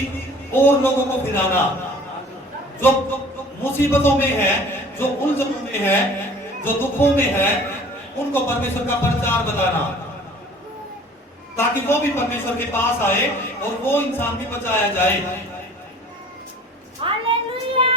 और लोगों को फिराना, जो मुसीबतों में है, जो उलझनों में है, जो दुखों में है, उनको परमेश्वर का प्रचार बताना, ताकि वो भी परमेश्वर के पास आए और वो इंसान भी बचाया जाए। हालेलुया।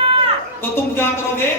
तो तुम क्या करोगे?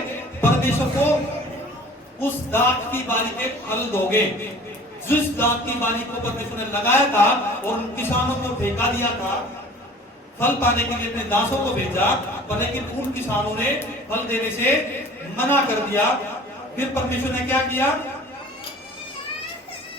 परमेश्वर को उस दाख की बारी के फल दोगे। जिस दाख की बारी को परमेश्वर ने लगाया था और उन किसानों को ठेका दिया था, फल पाने के लिए अपने दासों को भेजा, पर लेकिन उन किसानों ने फल देने से मना कर दिया। फिर परमेश्वर ने क्या किया?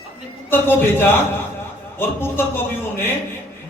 अपने पुत्र को भेजा और पुत्र को भी उन्होंने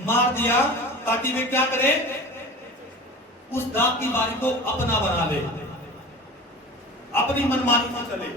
मार दिया, ताकि वे क्या करें? उस दाख की बारी को अपना बना ले, अपनी मनमानी से चले।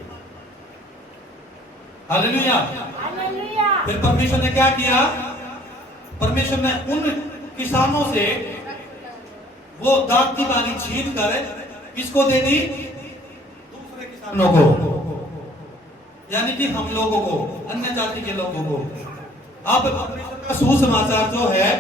हालेलुया। हालेलुया। फिर परमेश्वर ने क्या किया? परमेश्वर ने उन किसानों से वो दाख की बारी छीन कर किसको दे दी? दूसरे किसानों को, यानी कि हम लोगों को, अन्य जाति के लोगों को। अब परमेश्वर का सुसमाचार जो है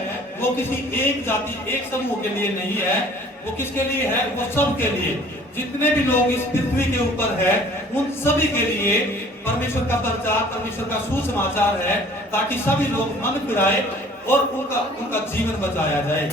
वो किसी एक जाति, एक समूह के लिए नहीं है, वो किसके लिए है? वो सब के लिए। जितने भी लोग इस पृथ्वी के ऊपर है, उन सभी के लिए परमेश्वर का प्रचार, परमेश्वर का सुसमाचार है, ताकि सभी लोग मन फिराए और उनका जीवन बचाया जाए।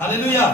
हालेलुया।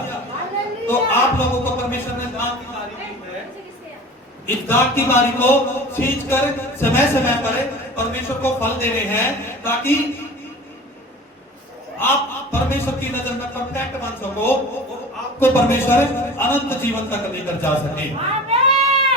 तो आप लोगों को परमेश्वर ने दाख की बारी दी है। इस दाख की बारी को खींच कर समय समय पर परमेश्वर को फल देने हैं, ताकि आप परमेश्वर की नजर में परफेक्ट बन सको और आपको परमेश्वर अनंत जीवन तक लेकर जा सके।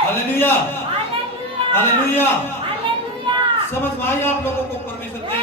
हालेलुया। हालेलुया। समझ में आई आप लोगों को परमेश्वर के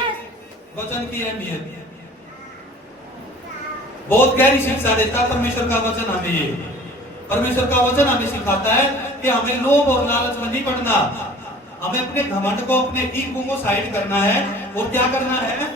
वचन की अहमियत? बहुत गहरी शिक्षा देता है परमेश्वर का वचन हमें। ये परमेश्वर का वचन हमें सिखाता है कि हमें लोभ और लालच में नहीं पड़ना, हमें अपने घमंड को, अपने ईगो को साइड करना है और क्या करना है?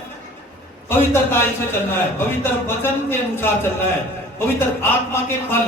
पवित्रता से चलना है, पवित्र वचन के अनुसार चलना है, पवित्र आत्मा के फल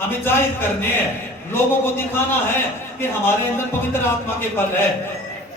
हमें जाहिर करने हैं, लोगों को दिखाना है कि हमारे अंदर पवित्र आत्मा के फल है,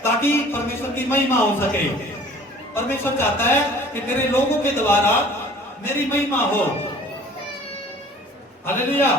ताकि परमेश्वर की महिमा हो सके। परमेश्वर चाहता है कि तेरे लोगों के द्वारा मेरी महिमा हो। हालेलुया।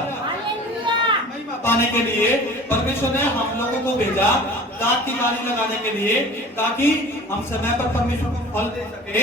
महिमा पाने के लिए परमेश्वर ने हम लोगों को भेजा दाख की बारी लगाने के लिए, ताकि हम समय पर परमेश्वर को फल दे सके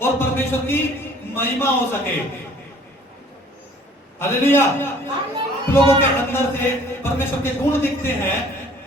और परमेश्वर की महिमा हो सके। हालेलुया। आप लोगों के अंदर से परमेश्वर के गुण दिखते हैं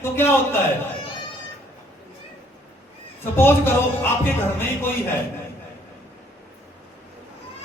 तो क्या होता है? सपोज करो आपके घर में ही कोई है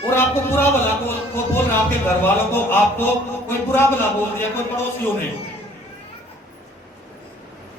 और आपको बुरा भला को बोल रहा, आपके घर वालों को आपको कोई बुरा भला बोल दिया, कोई पड़ोसियों ने,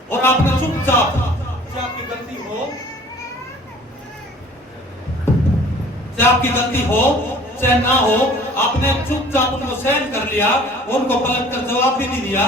और आपने चुपचाप, चाहे आपकी गलती हो, चाहे आपकी गलती हो चाहे ना हो, आपने चुपचाप उनको सहन कर लिया, उनको पलट कर जवाब भी नहीं दिया,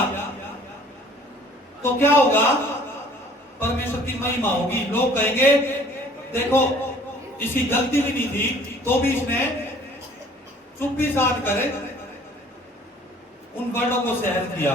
तो क्या होगा? परमेश्वर की महिमा होगी। लोग कहेंगे देखो इसकी गलती भी नहीं थी तो भी इसने चुप्पी साध कर उन वर्णों को सहन किया।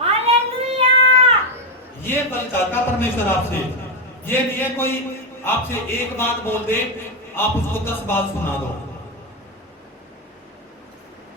हालेलुया। ये फल चाहता परमेश्वर आपसे। ये नहीं है कोई आपसे एक बात बोल दे आप उसको 10 बात सुना दो।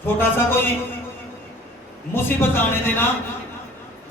छोटा सा कोई मुसीबत आने देना,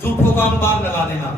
झूठों का अंबार लगा देना,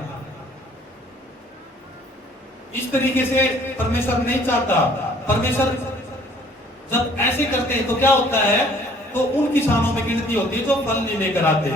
इस तरीके से परमेश्वर नहीं चाहता। परमेश्वर जब ऐसे करते हैं तो क्या होता है? तो उन किसानों में गिनती होती है जो फल नहीं लेकर आते,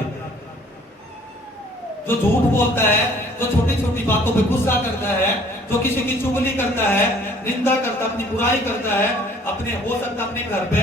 जो झूठ बोलता है, जो छोटी छोटी बातों पे गुस्सा करता है, जो किसी की चुगली करता है, निंदा करता, अपनी बुराई करता है, अपने हो सकता अपने घर पे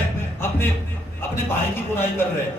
अपने भाई की बुराई कर रहे हैं,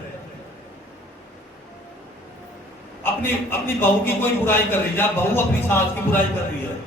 अपनी बहू की कोई बुराई कर रही है, या बहू अपनी सास की बुराई कर रही है,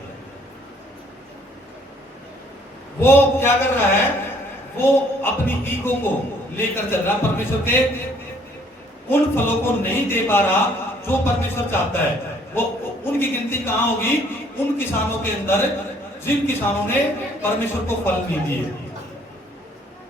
वो क्या कर रहा है, वो अपनी ईगो को लेकर चल रहा, परमेश्वर के उन फलों को नहीं दे पा रहा जो परमेश्वर चाहता है। वो उनकी गिनती कहां होगी, उन किसानों के अंदर जिन किसानों ने परमेश्वर को फल नहीं दिए।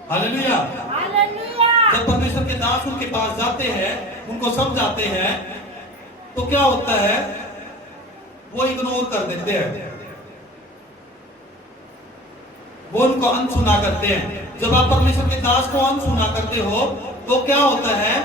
हालेलुया। हालेलुया। जब परमेश्वर के दास उनके पास जाते हैं, उनको समझाते हैं, तो क्या होता है, वो इग्नोर कर देते हैं, वो उनको अनसुना करते हैं। जब आप परमेश्वर के दास को अनसुना करते हो तो क्या होता है,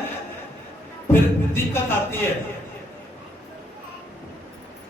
फिर दिक्कत आती है।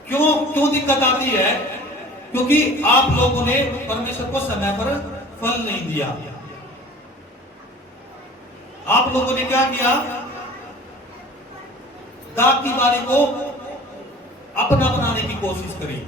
क्यों दिक्कत आती है? क्योंकि आप लोगों ने परमेश्वर को समय पर फल नहीं दिया। आप लोगों ने क्या किया, दाग की बारी को अपना बनाने की कोशिश करी,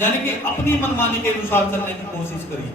यानी कि अपनी मनमानी के अनुसार चलने की कोशिश करी।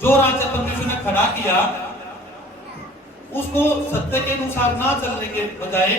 जो राज्य परमेश्वर ने खड़ा किया उसको सत्य के अनुसार ना चलने के बजाय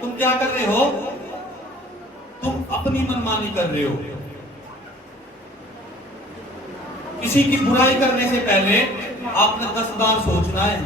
तुम क्या कर रहे हो, तुम अपनी मनमानी कर रहे हो। किसी की बुराई करने से पहले आपने 10 बार सोचना है।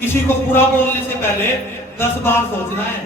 किसी को बुरा बोलने से पहले 10 बार सोचना है।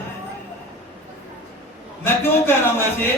मैं क्यों कह रहा हूं ऐसे?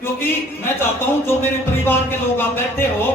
क्योंकि मैं चाहता हूं जो मेरे परिवार के लोग आप बैठे हो,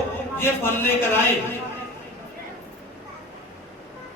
ये फल लेकर आए।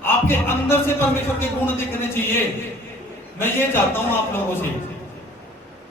आपके अंदर से परमेश्वर के गुण दिखने चाहिए। मैं ये चाहता हूं आप लोगों से।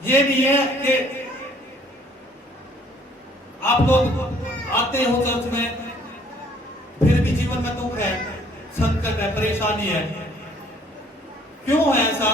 ये नहीं है कि आप लोग आते हो चर्च में, फिर भी जीवन में दुख है, संकट है, परेशानी है। क्यों है ऐसा?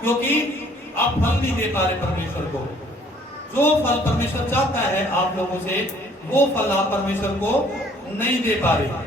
क्योंकि आप फल नहीं दे पा रहे परमेश्वर को। जो फल परमेश्वर चाहता है आप लोगों से, वो फल आप परमेश्वर को नहीं दे पा रहे।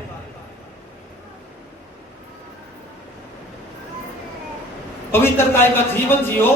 पवित्रता का जीवन जियो।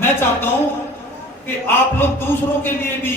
मैं चाहता हूं कि आप लोग दूसरों के लिए भी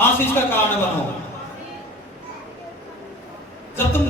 आशीष का कारण बनो। जब तुम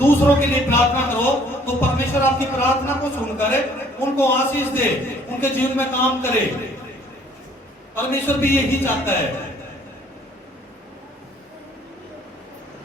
दूसरों के लिए प्रार्थना करो तो परमेश्वर आपकी प्रार्थना को सुनकर उनको आशीष दे, उनके जीवन में काम करे। परमेश्वर भी यही चाहता है।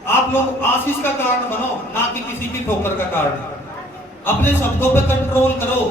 आप लोग आशीष का कारण बनो, ना कि किसी की ठोकर का कारण। अपने शब्दों पे कंट्रोल करो।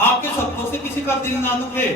आपके शब्दों से किसी का दिल ना दुखे।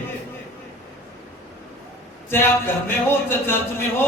चाहे आप घर में हो, चाहे चर्च में हो,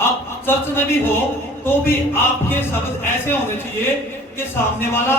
आप चर्च में भी हो, तो भी आपके शब्द ऐसे होने चाहिए कि सामने वाला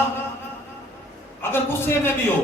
अगर गुस्से में भी हो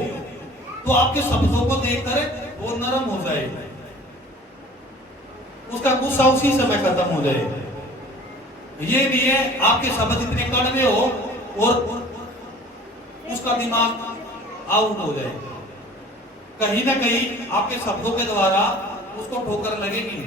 तो आपके शब्दों को देखकर वो नरम हो जाए, उसका गुस्सा उसी समय खत्म हो जाए। ये भी है आपके शब्द इतने कड़वे हो और उसका दिमाग आउट हो जाए। कहीं ना कहीं आपके शब्दों के द्वारा उसको ठोकर लगेगी।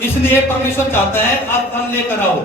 इसलिए परमेश्वर चाहता है आप फल लेकर आओ।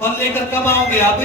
फल लेकर कब आओगे आप?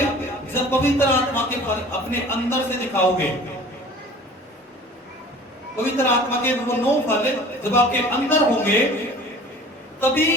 जब पवित्र आत्मा के फल अपने अंदर से दिखाओगे। पवित्र आत्मा के वो 9 फल जब आपके अंदर होंगे, तभी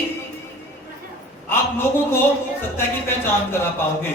आप लोगों को सत्य की पहचान करा पाओगे।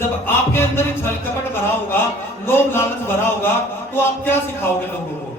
जब आपके अंदर छल कपट भरा होगा, लोभ लालच भरा होगा, तो आप क्या सिखाओगे लोगों को?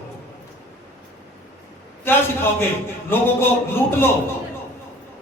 क्या सिखाओगे? लोगों को लूट लो,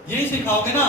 यही सिखाओगे ना।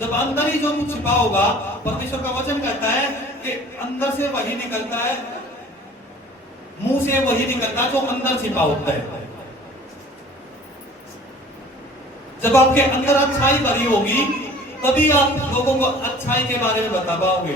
जब अंदर ही जो कुछ छिपा होगा, परमेश्वर का वचन कहता है कि अंदर से वही निकलता है, मुंह से वही निकलता है जो अंदर छिपा होता है। जब आपके अंदर अच्छाई भरी होगी, तभी आप लोगों को अच्छाई के बारे में बता पाओगे।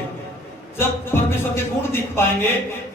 जब परमेश्वर के गुण दिख पाएंगे,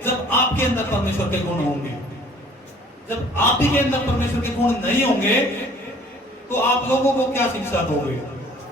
जब आपके अंदर परमेश्वर के गुण होंगे। जब आप ही के अंदर परमेश्वर के गुण नहीं होंगे, तो आप लोगों को क्या शिक्षा दोगे?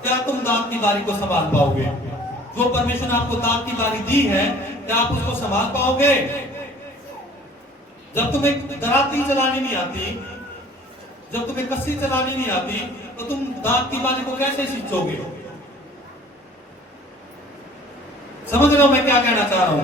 क्या तुम दाग की बारी को संभाल पाओगे? जो परमेश्वर ने आपको दाग की बारी दी है, क्या आप उसको संभाल पाओगे? जब तुम्हें दराती चलानी नहीं आती, जब तुम्हें कस्सी चलानी नहीं आती, तो तुम दाग की बारी को कैसे सींचोगे? समझ रहे हो मैं क्या कहना चाह रहा हूं?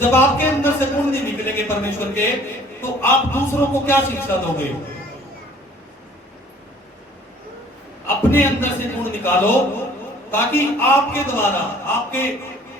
जब आपके अंदर से गुण नहीं निकलेंगे परमेश्वर के, तो आप दूसरों को क्या शिक्षा दोगे? अपने अंदर से गुण निकालो, ताकि आपके द्वारा,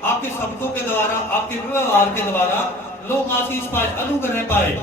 आपके शब्दों के द्वारा, आपके व्यवहार के द्वारा लोग आशीष पाए, अनुग्रह पाए,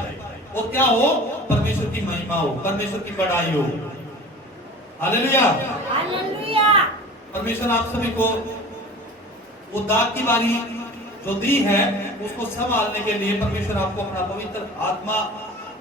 और क्या हो, परमेश्वर की महिमा हो, परमेश्वर की बड़ाई हो। हालेलुया। हालेलुया। परमेश्वर आप सभी को वो दाग की बारी जो दी है उसको संभालने के लिए परमेश्वर आपको अपना पवित्र आत्मा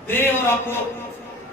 दे और आपको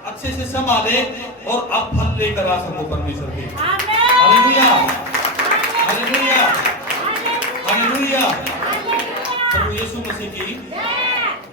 अच्छे से संभाले और आप फल लेकर आ सको परमेश्वर के। आमीन। हालेलुया, हालेलुया, हालेलुया। प्रभु यीशु मसीह की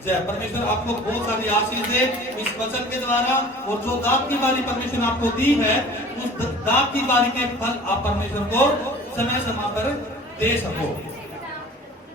जय। परमेश्वर आपको बहुत सारी आशीष दे इस वचन के द्वारा, और जो दाग की बारी परमेश्वर ने आपको दी है उस दाग की बारी के फल आप परमेश्वर को समय समय पर दे सको।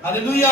हालेलुया।